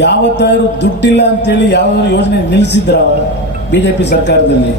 ಯಾವತ್ತಾದ್ರೂ ದುಡ್ಡಿಲ್ಲ ಅಂತೇಳಿ ಯಾವುದಾದ್ರು ಯೋಜನೆ ನಿಲ್ಲಿಸಿದ್ರ BJP ಸರ್ಕಾರದಲ್ಲಿ?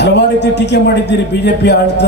ಹಲವಾರು ರೀತಿ ಟೀಕೆ ಮಾಡಿದ್ದೀರಿ BJP ಆಡಳಿತ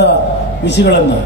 ವಿಷಯಗಳನ್ನು.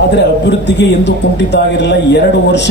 ಆದರೆ ಅಭಿವೃದ್ಧಿಗೆ ಎಂದೂ ಕುಂಠಿತ ಆಗಿರಲಿಲ್ಲ. 2 ವರ್ಷ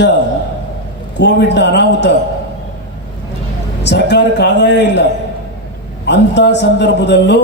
ಕೋವಿಡ್ನ ಅನಾಹುತ, ಸರ್ಕಾರಕ್ಕೆ ಆದಾಯ ಇಲ್ಲ. ಅಂಥ ಸಂದರ್ಭದಲ್ಲೂ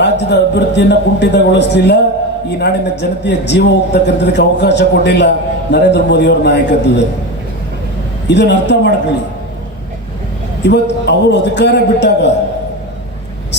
ರಾಜ್ಯದ ಅಭಿವೃದ್ಧಿಯನ್ನು ಕುಂಠಿತಗೊಳಿಸಲಿಲ್ಲ. ಈ ನಾಡಿನ ಜನತೆಯ ಜೀವ ಹೋಗ್ತಕ್ಕಂಥದಕ್ಕೆ ಅವಕಾಶ ಕೊಟ್ಟಿಲ್ಲ ನರೇಂದ್ರ ಮೋದಿಯವರ ನಾಯಕತ್ವದಲ್ಲಿ. ಇದನ್ನು ಅರ್ಥ ಮಾಡ್ಕೊಳ್ಳಿ. ಇವತ್ತು ಅವರು ಅಧಿಕಾರ ಬಿಟ್ಟಾಗ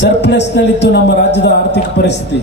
ಸರ್ಪ್ಲಸ್ನಲ್ಲಿತ್ತು ನಮ್ಮ ರಾಜ್ಯದ ಆರ್ಥಿಕ ಪರಿಸ್ಥಿತಿ,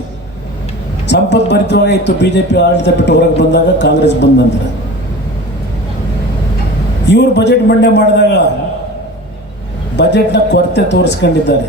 ಸಂಪದ್ಭರಿತವಾಗಿ ಇತ್ತು. ಬಿಜೆಪಿ ಆಡಳಿತ ಬಿಟ್ಟು ಹೊರಗೆ ಬಂದಾಗ ಕಾಂಗ್ರೆಸ್ ಬಂದ ನಂತರ ಇವರು ಬಜೆಟ್ ಮಂಡನೆ ಮಾಡಿದಾಗ ಬಜೆಟ್ನ ಕೊರತೆ ತೋರಿಸ್ಕೊಂಡಿದ್ದಾರೆ.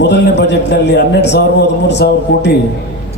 ಮೊದಲನೇ ಬಜೆಟ್ನಲ್ಲಿ 12,000-13,000 ಕೋಟಿ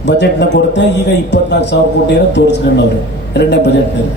ಬಜೆಟ್ನ ಕೊರತೆ, ಈಗ 24,000 ಕೋಟಿಯನ್ನು ತೋರಿಸ್ಕೊಂಡವ್ರು ಎರಡನೇ ಬಜೆಟ್ನಲ್ಲಿ.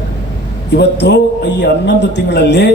ಇವತ್ತು ಈ 11 ತಿಂಗಳಲ್ಲಿ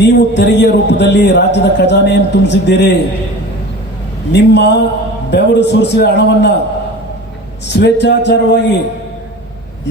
ನೀವು ತೆರಿಗೆ ರೂಪದಲ್ಲಿ ರಾಜ್ಯದ ಖಜಾನೆಯನ್ನು ತುಂಬಿಸಿದ್ದೀರಿ. ನಿಮ್ಮ ಬೆವರು ಸುರಿಸಿದ ಹಣವನ್ನು ಸ್ವೇಚ್ಛಾಚಾರವಾಗಿ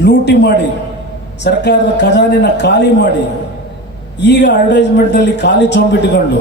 ಲೂಟಿ ಮಾಡಿ ಸರ್ಕಾರದ ಖಜಾನೆಯನ್ನು ಖಾಲಿ ಮಾಡಿ, ಈಗ ಅಡ್ವರ್ಟೈಸ್ಮೆಂಟ್ನಲ್ಲಿ ಖಾಲಿ ಚೊಂಬಿಟ್ಟುಕೊಂಡು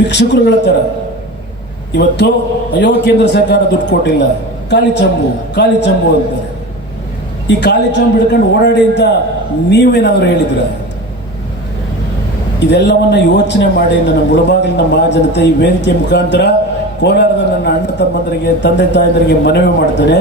ಭಿಕ್ಷುಕರುಗಳ ಥರ ಇವತ್ತು ಅಯ್ಯೋ ಕೇಂದ್ರ ಸರ್ಕಾರ ದುಡ್ಡು ಕೊಟ್ಟಿಲ್ಲ, ಖಾಲಿ ಚಂಬು ಅಂತಾರೆ. ಈ ಖಾಲಿ ಚಂಬು ಹಿಡ್ಕೊಂಡು ಓಡಾಡಿ ಅಂತ ನೀವೇನಾದರೂ ಹೇಳಿದ್ರ? ಇದೆಲ್ಲವನ್ನ ಯೋಚನೆ ಮಾಡಿ ನನ್ನ ಮುಳಬಾಗಿಲಿನ ಮಹಾಜನತೆ ಈ ವೇದಿಕೆ ಮುಖಾಂತರ ಕೋಲಾರದ ನನ್ನ ಅಣ್ಣ ತಮ್ಮಂದರಿಗೆ, ತಂದೆ ತಾಯಂದರಿಗೆ ಮನವಿ ಮಾಡ್ತೇನೆ.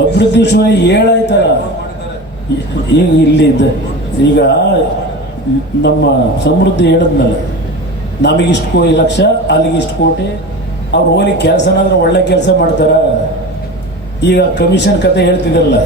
ಅಭಿವೃದ್ಧಿ ವಿಷಯ ಹೇಳಾಯ್ತಲ್ಲ, ಈಗ ಇಲ್ಲಿ ಈಗ ನಮ್ಮ ಸಮೃದ್ಧಿ ಹೇಳಿದ್ನಲ್ಲ, ನಮಗಿಷ್ಟು ಲಕ್ಷ, ಅಲ್ಲಿಗಿಷ್ಟು ಕೋಟಿ. ಅವ್ರು ಹೋಗಿ ಕೆಲಸನಾದ್ರೆ ಒಳ್ಳೆ ಕೆಲಸ ಮಾಡ್ತಾರ. ಈಗ ಕಮಿಷನ್ ಕತೆ ಹೇಳ್ತಿದ್ರಲ್ಲ,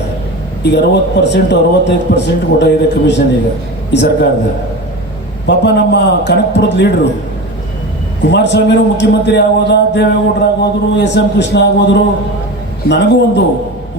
ಈಗ 60% 65% ಕೊಟ್ಟಿದೆ ಕಮಿಷನ್ ಈಗ ಈ ಸರ್ಕಾರದ. ಪಾಪ ನಮ್ಮ ಕನಕಪುರದ ಲೀಡ್ರು ಕುಮಾರಸ್ವಾಮಿನೂ ಮುಖ್ಯಮಂತ್ರಿ ಆಗೋದ, ದೇವೇಗೌಡರು ಆಗೋದ್ರು, SM ಕೃಷ್ಣ ಆಗೋದ್ರು. ನನಗೂ ಒಂದು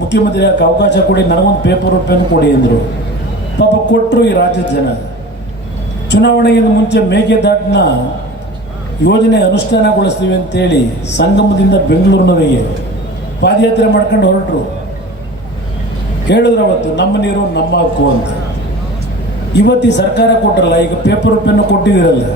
ಮುಖ್ಯಮಂತ್ರಿ ಯಾಕೆ ಅವಕಾಶ ಕೊಡಿ, ನನಗೊಂದು ಪೇಪರ್ ಪೆನ್ ಕೊಡಿ ಅಂದರು. ಪಾಪ ಕೊಟ್ಟರು ಈ ರಾಜ್ಯದ ಜನ. ಚುನಾವಣೆಗಿಂತ ಮುಂಚೆ ಮೇಕೆದಾಟಿನ ಯೋಜನೆ ಅನುಷ್ಠಾನಗೊಳಿಸ್ತೀವಿ ಅಂತೇಳಿ ಸಂಗಮದಿಂದ ಬೆಂಗಳೂರಿನವರಿಗೆ ಪಾದಯಾತ್ರೆ ಮಾಡ್ಕೊಂಡು ಹೊರಟರು. ಹೇಳಿದ್ರು ಅವತ್ತು ನಮ್ಮ ನೀರು ನಮ್ಮ ಹಕ್ಕು ಅಂತ. ಇವತ್ತು ಈ ಸರ್ಕಾರ ಕೊಟ್ಟರಲ್ಲ, ಈಗ ಪೇಪರ್ ಪೆನ್ನು ಕೊಟ್ಟಿದ್ದೀರಲ್ಲ,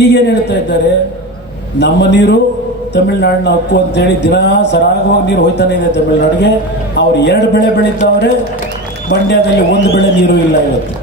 ಈಗೇನು ಹೇಳ್ತಾ ಇದ್ದಾರೆ? ನಮ್ಮ ನೀರು ತಮಿಳುನಾಡಿನ ಹಕ್ಕು ಅಂತೇಳಿ ದಿನ ಸರಾಗವಾಗಿ ನೀರು ಹೋಯ್ತಾನೆ ಇದೆ ತಮಿಳುನಾಡಿಗೆ. ಅವ್ರು 2 ಬೆಳೆ ಬೆಳೀತಾವ್ರೆ, ಮಂಡ್ಯದಲ್ಲಿ 1 ಬೆಳೆ ನೀರು ಇಲ್ಲ. ಇವತ್ತು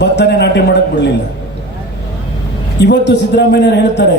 ಭತ್ತನೇ ನಾಟಿ ಮಾಡೋಕ್ಕೆ ಬಿಡಲಿಲ್ಲ. ಇವತ್ತು ಸಿದ್ದರಾಮಯ್ಯರು ಹೇಳ್ತಾರೆ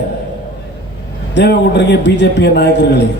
ದೇವೇಗೌಡರಿಗೆ, BJPಯ ನಾಯಕರುಗಳಿಗೆ,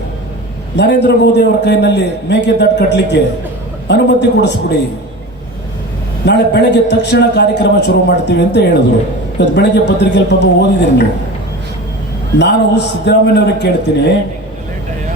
ನರೇಂದ್ರ ಮೋದಿ ಅವರ ಕೈನಲ್ಲಿ ಮೇಕೆದಾಟು ಕಟ್ಟಲಿಕ್ಕೆ ಅನುಮತಿ ಕೊಡಿಸ್ಬಿಡಿ, ನಾಳೆ ಬೆಳಗ್ಗೆ ತಕ್ಷಣ ಕಾರ್ಯಕ್ರಮ ಶುರು ಮಾಡ್ತೀವಿ ಅಂತ ಹೇಳಿದ್ರು. ಇವತ್ತು ಬೆಳಗ್ಗೆ ಪತ್ರಿಕೆಯಲ್ಲಿ ಪಾಪ ಓದಿದ್ದೀರಿ ನೀವು. ನಾನು ಸಿದ್ದರಾಮಯ್ಯವ್ರಿಗೆ ಕೇಳ್ತೀನಿ,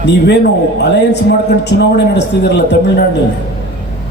ನೀವೇನು ಅಲಯನ್ಸ್ ಮಾಡ್ಕೊಂಡು ಚುನಾವಣೆ ನಡೆಸ್ತಿದ್ದೀರಲ್ಲ ತಮಿಳುನಾಡಿನಲ್ಲಿ,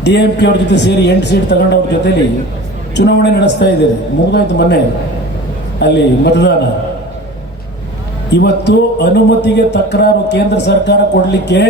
DMK ಅವ್ರ ಜೊತೆ ಸೇರಿ 8 ಸೀಟ್ ತಗೊಂಡವ್ರ ಜೊತೆಲಿ ಚುನಾವಣೆ ನಡೆಸ್ತಾ ಇದ್ದೀರಿ. ಮುಗಿದೋಯ್ತು ಮೊನ್ನೆ ಅಲ್ಲಿ ಮತದಾನ. ಇವತ್ತು ಅನುಮತಿಗೆ ತಕರಾರು ಕೇಂದ್ರ ಸರ್ಕಾರ ಕೊಡಲಿಕ್ಕೆ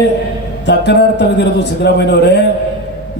ತಕರಾರು ತೆಗೆದಿರೋದು ಸಿದ್ದರಾಮಯ್ಯನವರೇ.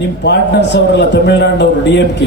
ನಿಮ್ಮ ಪಾರ್ಟ್ನರ್ಸ್ ಅವರಲ್ಲ ತಮಿಳುನಾಡಿನವರು, DMK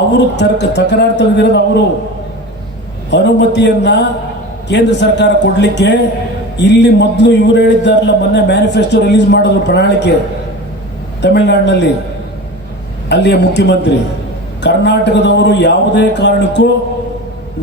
ಅವರು ತಕರಾರು ತೆಗೆದಿರೋದು. ಅವರು ಅನುಮತಿಯನ್ನು ಕೇಂದ್ರ ಸರ್ಕಾರ ಕೊಡಲಿಕ್ಕೆ ಇಲ್ಲಿ ಮೊದಲು ಇವರು ಹೇಳಿದ್ದಾರಲ್ಲ, ಮೊನ್ನೆ ಮ್ಯಾನಿಫೆಸ್ಟೋ ರಿಲೀಸ್ ಮಾಡೋದು ಪ್ರಣಾಳಿಕೆ ತಮಿಳುನಾಡಿನಲ್ಲಿ, ಅಲ್ಲಿಯ ಮುಖ್ಯಮಂತ್ರಿ. ಕರ್ನಾಟಕದವರು ಯಾವುದೇ ಕಾರಣಕ್ಕೂ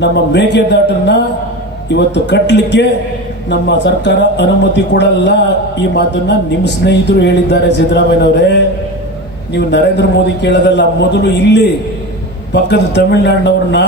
ನಮ್ಮ ಮೇಕೆದಾಟನ್ನು ಇವತ್ತು ಕಟ್ಟಲಿಕ್ಕೆ ನಮ್ಮ ಸರ್ಕಾರ ಅನುಮತಿ ಕೊಡಲ್ಲ. ಈ ಮಾತನ್ನು ನಿಮ್ಮ ಸ್ನೇಹಿತರು ಹೇಳಿದ್ದಾರೆ. ಸಿದ್ದರಾಮಯ್ಯನವರೇ, ನೀವು ನರೇಂದ್ರ ಮೋದಿ ಕೇಳೋದಲ್ಲ, ಮೊದಲು ಇಲ್ಲಿ ಪಕ್ಕದ ತಮಿಳುನಾಡಿನವ್ರನ್ನ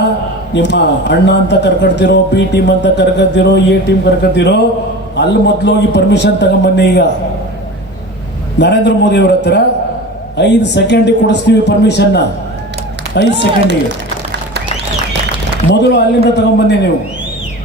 ನಿಮ್ಮ ಅಣ್ಣ ಅಂತ ಕರ್ಕೊಳ್ತಿರೋ, B ಟೀಮ್ ಅಂತ ಕರ್ಕೊಳ್ತಿರೋ, A ಟೀಮ್ ಕರ್ಕೊಳ್ತಿರೋ, ಅಲ್ಲಿ ಮೊದಲೋಗಿ ಪರ್ಮಿಷನ್ ತಗೊಂಬನ್ನಿ. ಈಗ ನರೇಂದ್ರ ಮೋದಿ ಅವರ ಹತ್ರ 5 ಸೆಕೆಂಡಿಗೆ ಕೊಡಿಸ್ತೀವಿ ಪರ್ಮಿಷನ್ನ, 5 ಸೆಕೆಂಡಿಗೆ. ಮೊದಲು ಅಲ್ಲಿಂದ ತಗೊಂಬನ್ನಿ. ನೀವು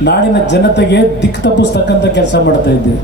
ನಾಡಿನ ಜನತೆಗೆ ದಿಕ್ಕು ತಪ್ಪಿಸ್ತಕ್ಕಂಥ ಕೆಲಸ ಮಾಡ್ತಾ ಇದ್ದೀವಿ.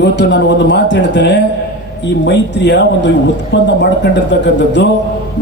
ಇವತ್ತು ನಾನು ಒಂದು ಮಾತು ಹೇಳ್ತೇನೆ, ಈ ಮೈತ್ರಿಯ ಒಂದು ಉತ್ಪನ್ನ ಮಾಡ್ಕೊಂಡಿರ್ತಕ್ಕಂಥದ್ದು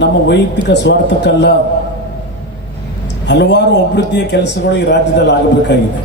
ನಮ್ಮ ವೈಯಕ್ತಿಕ ಸ್ವಾರ್ಥಕ್ಕಲ್ಲ. ಹಲವಾರು ಅಭಿವೃದ್ಧಿಯ ಕೆಲಸಗಳು ಈ ರಾಜ್ಯದಲ್ಲಿ ಆಗಬೇಕಾಗಿದೆ.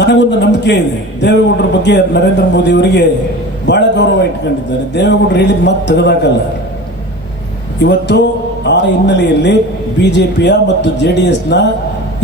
ನನಗೊಂದು ನಂಬಿಕೆ ಇದೆ, ದೇವೇಗೌಡರ ಬಗ್ಗೆ ನರೇಂದ್ರ ಮೋದಿ ಅವರಿಗೆ ಭಾಳ ಗೌರವ ಇಟ್ಕೊಂಡಿದ್ದಾರೆ. ದೇವೇಗೌಡರು ಹೇಳಿದ ಮಾತು ತೆಗೆದಾಕಲ್ಲ. ಇವತ್ತು ಆ ಹಿನ್ನೆಲೆಯಲ್ಲಿ BJPಯ ಮತ್ತು JDSನ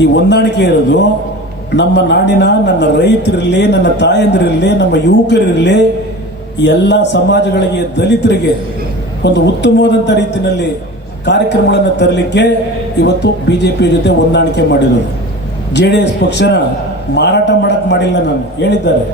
ಈ ಹೊಂದಾಣಿಕೆ ಇರೋದು ನಮ್ಮ ನಾಡಿನ, ನನ್ನ ರೈತರಿರಲಿ, ನನ್ನ ತಾಯಂದಿರಿರಲಿ, ನಮ್ಮ ಯುವಕರಿರಲಿ, ಎಲ್ಲ ಸಮಾಜಗಳಿಗೆ, ದಲಿತರಿಗೆ ಒಂದು ಉತ್ತಮವಾದಂಥ ರೀತಿಯಲ್ಲಿ ಕಾರ್ಯಕ್ರಮಗಳನ್ನು ತರಲಿಕ್ಕೆ ಇವತ್ತು BJP ಜೊತೆ ಹೊಂದಾಣಿಕೆ ಮಾಡಿರೋದು. JDS ಪಕ್ಷನ ಮಾರಾಟ ಮಾಡಕ್ಕೆ ಮಾಡಿಲ್ಲ. ನಾನು ಹೇಳಿದ್ದಾರೆ,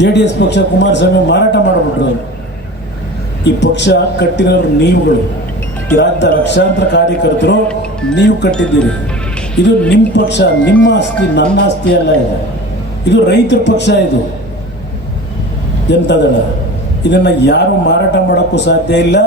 JDS ಪಕ್ಷ ಕುಮಾರಸ್ವಾಮಿ ಮಾರಾಟ ಮಾಡಿಬಿಟ್ರು. ಈ ಪಕ್ಷ ಕಟ್ಟಿರೋರು ನೀವುಗಳು, ಈ ರಾಜ್ಯದ ಲಕ್ಷಾಂತರ ಕಾರ್ಯಕರ್ತರು ನೀವು ಕಟ್ಟಿದ್ದೀರಿ. ಇದು ನಿಮ್ಮ ಪಕ್ಷ, ನಿಮ್ಮ ಆಸ್ತಿ, ನನ್ನ ಆಸ್ತಿ ಅಲ್ಲ. ಇದು ರೈತರ ಪಕ್ಷ, ಇದು ಜನತಾದಳ. ಇದನ್ನು ಯಾರು ಮಾರಾಟ ಮಾಡೋಕ್ಕೂ ಸಾಧ್ಯ ಇಲ್ಲ,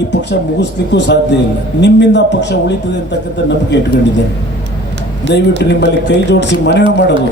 ಈ ಪಕ್ಷ ಮುಗಿಸ್ಲಿಕ್ಕೂ ಸಾಧ್ಯ ಇಲ್ಲ. ನಿಮ್ಮಿಂದ ಪಕ್ಷ ಉಳಿತದೆ ಅಂತಕ್ಕಂಥ ನಂಬಿಕೆ ಇಟ್ಕೊಂಡಿದ್ದೇನೆ. ದಯವಿಟ್ಟು ನಿಮ್ಮಲ್ಲಿ ಕೈ ಜೋಡಿಸಿ ಮನವಿ ಮಾಡೋದು,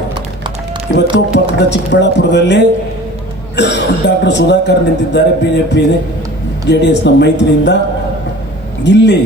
ಇವತ್ತು ಪಕ್ಕದ ಚಿಕ್ಕಬಳ್ಳಾಪುರದಲ್ಲಿ ಡಾಕ್ಟರ್ ಸುಧಾಕರ್ ನಿಂತಿದ್ದಾರೆ, BJP JDSನ ಮೈತ್ರಿಯಿಂದ. ಇಲ್ಲಿ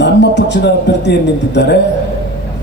ನಮ್ಮ ಪಕ್ಷದ ಅಭ್ಯರ್ಥಿ ನಿಂತಿದ್ದಾರೆ,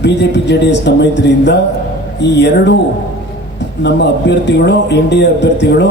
BJP JDSನ ಮೈತ್ರಿಯಿಂದ. ಈ ಎರಡೂ ನಮ್ಮ ಅಭ್ಯರ್ಥಿಗಳು, NDA ಅಭ್ಯರ್ಥಿಗಳು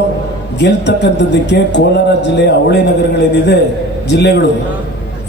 ಗೆಲ್ತಕ್ಕಂಥದ್ದಕ್ಕೆ ಕೋಲಾರ ಜಿಲ್ಲೆಯ ಅವಳಿ ನಗರಗಳೇನಿದೆ, ಜಿಲ್ಲೆಗಳು,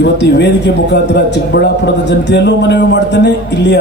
ಇವತ್ತು ಈ ವೇದಿಕೆ ಮುಖಾಂತರ ಚಿಕ್ಕಬಳ್ಳಾಪುರದ ಜನತೆಯಲ್ಲೂ ಮನವಿ ಮಾಡ್ತೇನೆ, ಇಲ್ಲಿಯ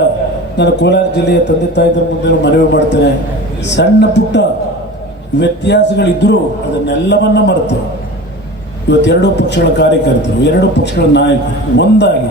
ನಾನು ಕೋಲಾರ ಜಿಲ್ಲೆಯ ತಂದೆ ತಾಯಿದ್ರ ಮುಂದೆ ಮನವಿ ಮಾಡ್ತೇನೆ. ಸಣ್ಣ ಪುಟ್ಟ ವ್ಯತ್ಯಾಸಗಳಿದ್ದರೂ ಅದನ್ನೆಲ್ಲವನ್ನ ಮರೆತು ಇವತ್ತು ಎರಡೂ ಪಕ್ಷಗಳ ಕಾರ್ಯಕರ್ತರು, ಎರಡೂ ಪಕ್ಷಗಳ ನಾಯಕರು ಒಂದಾಗಿ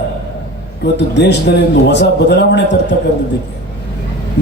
ಇವತ್ತು ದೇಶದಲ್ಲಿ ಒಂದು ಹೊಸ ಬದಲಾವಣೆ ತರ್ತಕ್ಕಂಥದ್ದಕ್ಕೆ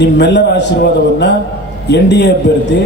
ನಿಮ್ಮೆಲ್ಲರ ಆಶೀರ್ವಾದವನ್ನು NDA ಅಭ್ಯರ್ಥಿ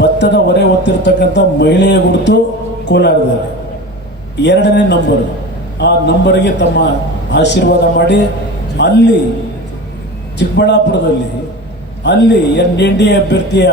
ಭತ್ತದ ಹೊರೆ ಹೊತ್ತಿರ್ತಕ್ಕಂಥ ಮಹಿಳೆಯ ಗುರುತು ಕೋಲಾರದಲ್ಲಿ 2ನೇ ನಂಬರು, ಆ ನಂಬರಿಗೆ ತಮ್ಮ ಆಶೀರ್ವಾದ ಮಾಡಿ ಅಲ್ಲಿ ಚಿಕ್ಕಬಳ್ಳಾಪುರದಲ್ಲಿ ಅಲ್ಲಿ NDA ಅಭ್ಯರ್ಥಿಯ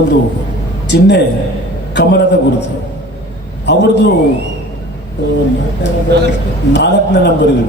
ಒಂದು ಚಿಹ್ನೆ ಕಮಲದ ಗುರುತು, ಅವ್ರದ್ದು 4ನೇ ನಂಬರ್ ಇದೆ.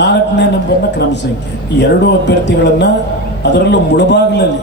4ನೇ ನಂಬರ್ನ ಕ್ರಮ ಸಂಖ್ಯೆ. ಎರಡೂ ಅಭ್ಯರ್ಥಿಗಳನ್ನು, ಅದರಲ್ಲೂ ಮುಳಬಾಗಿಲಲ್ಲಿ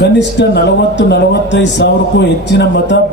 ಕನಿಷ್ಠ 40-45 ಸಾವಿರಕ್ಕೂ ಹೆಚ್ಚಿನ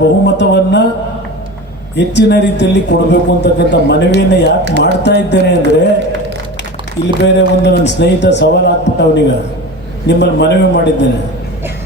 ಬಹುಮತವನ್ನು ಹೆಚ್ಚಿನ ರೀತಿಯಲ್ಲಿ ಕೊಡಬೇಕು ಅಂತಕ್ಕಂಥ ಮನವಿಯನ್ನು ಯಾಕೆ ಮಾಡ್ತಾ ಇದ್ದೇನೆ ಅಂದರೆ, ಇಲ್ಲಿ ಬೇರೆ ಒಂದು ನನ್ನ ಸ್ನೇಹಿತ ಸವಾಲು ಹಾಕ್ಬಿಟ್ಟು ಅವನೀಗ ನಿಮ್ಮಲ್ಲಿ ಮನವಿ ಮಾಡಿದ್ದೇನೆ.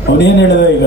ಅವನೇನು ಹೇಳಿದೆ, ಈಗ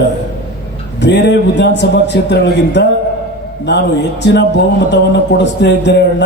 ಬೇರೆ ವಿಧಾನಸಭಾ ಕ್ಷೇತ್ರಗಳಿಗಿಂತ ನಾನು ಹೆಚ್ಚಿನ ಬಹುಮತವನ್ನು ಕೊಡಿಸ್ತಾ ಇದ್ದರೆ ಅಣ್ಣ,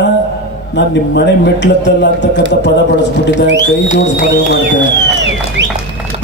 ನಾನು ನಿಮ್ಮ ಮನೆ ಮೆಟ್ಲತ್ತಲ್ಲ ಅಂತಕ್ಕಂಥ ಪದ ಬಳಸ್ಬಿಟ್ಟಿದ್ದೆ. ಕೈ ಜೋಡಿಸಿ ಮನವಿ ಮಾಡ್ತೇನೆ.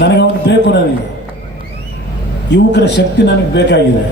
ನನಗೆ ಅವ್ನು ಬೇಕು, ನನಗೆ ಯುವಕರ ಶಕ್ತಿ ನನಗೆ ಬೇಕಾಗಿದೆ.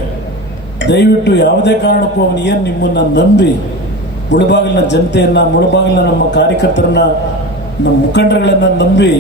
ದಯವಿಟ್ಟು ಯಾವುದೇ ಕಾರಣಕ್ಕೂ ಅವನು ಏನು ನಿಮ್ಮನ್ನು ನಂಬಿ ಮುಳಬಾಗಿಲಿನ ಜನತೆಯನ್ನು, ಮುಳಬಾಗಿಲಿನ ನಮ್ಮ ಕಾರ್ಯಕರ್ತರನ್ನು, ನಮ್ಮ ಮುಖಂಡರುಗಳನ್ನು ನಂಬಿ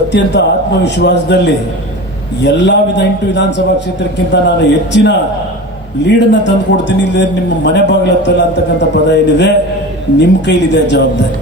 ಅತ್ಯಂತ ಆತ್ಮವಿಶ್ವಾಸದಲ್ಲಿ ಎಲ್ಲ 8 ವಿಧಾನಸಭಾ ಕ್ಷೇತ್ರಕ್ಕಿಂತ ನಾನು ಹೆಚ್ಚಿನ ಲೀಡನ್ನು ತಂದು ಕೊಡ್ತೀನಿ, ಇಲ್ಲಿ ನಿಮ್ಮ ಮನೆ ಬಾಗಿಲತ್ತಲ್ಲ ಅಂತಕ್ಕಂಥ ಪದ ಏನಿದೆ ನಿಮ್ಮ ಕೈಲಿದೆ ಜವಾಬ್ದಾರಿ.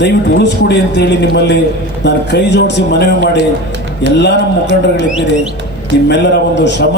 ದಯವಿಟ್ಟು ಉಳಿಸ್ಕೊಡಿ ಅಂತೇಳಿ ನಿಮ್ಮಲ್ಲಿ ನಾನು ಕೈ ಜೋಡಿಸಿ ಮನವಿ ಮಾಡಿ, ಎಲ್ಲ ನಮ್ಮ ಮುಖಂಡರುಗಳಿದ್ದೀರಿ, ನಿಮ್ಮೆಲ್ಲರ ಒಂದು ಶ್ರಮ,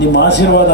ನಿಮ್ಮ ಆಶೀರ್ವಾದ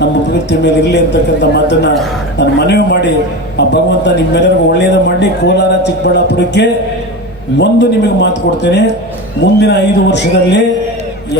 ನಮ್ಮ ಅಭಿವೃದ್ಧಿ ಮೇಲೆ ಇರಲಿ ಅಂತಕ್ಕಂಥ ಮಾತನ್ನು ನಾನು ಮನವಿ ಮಾಡಿ, ಆ ಭಗವಂತ ನಿಮ್ಮೆಲ್ಲರಿಗೂ ಒಳ್ಳೆಯದು ಮಾಡಿ. ಕೋಲಾರ ಚಿಕ್ಕಬಳ್ಳಾಪುರಕ್ಕೆ ಒಂದು ನಿಮಗೆ ಮಾತು ಕೊಡ್ತೇನೆ, ಮುಂದಿನ 5 ವರ್ಷದಲ್ಲಿ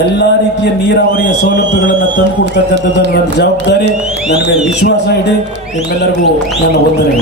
ಎಲ್ಲ ರೀತಿಯ ನೀರಾವರಿಯ ಸೌಲಭ್ಯಗಳನ್ನು ತಂದು ಕೊಡ್ತಕ್ಕಂಥದ್ದು ನನ್ನ ಜವಾಬ್ದಾರಿ. ನನ್ನ ಮೇಲೆ ವಿಶ್ವಾಸ ಇಡಿ. ನಿಮ್ಮೆಲ್ಲರಿಗೂ ನನ್ನ ವಂದನೆಗಳು.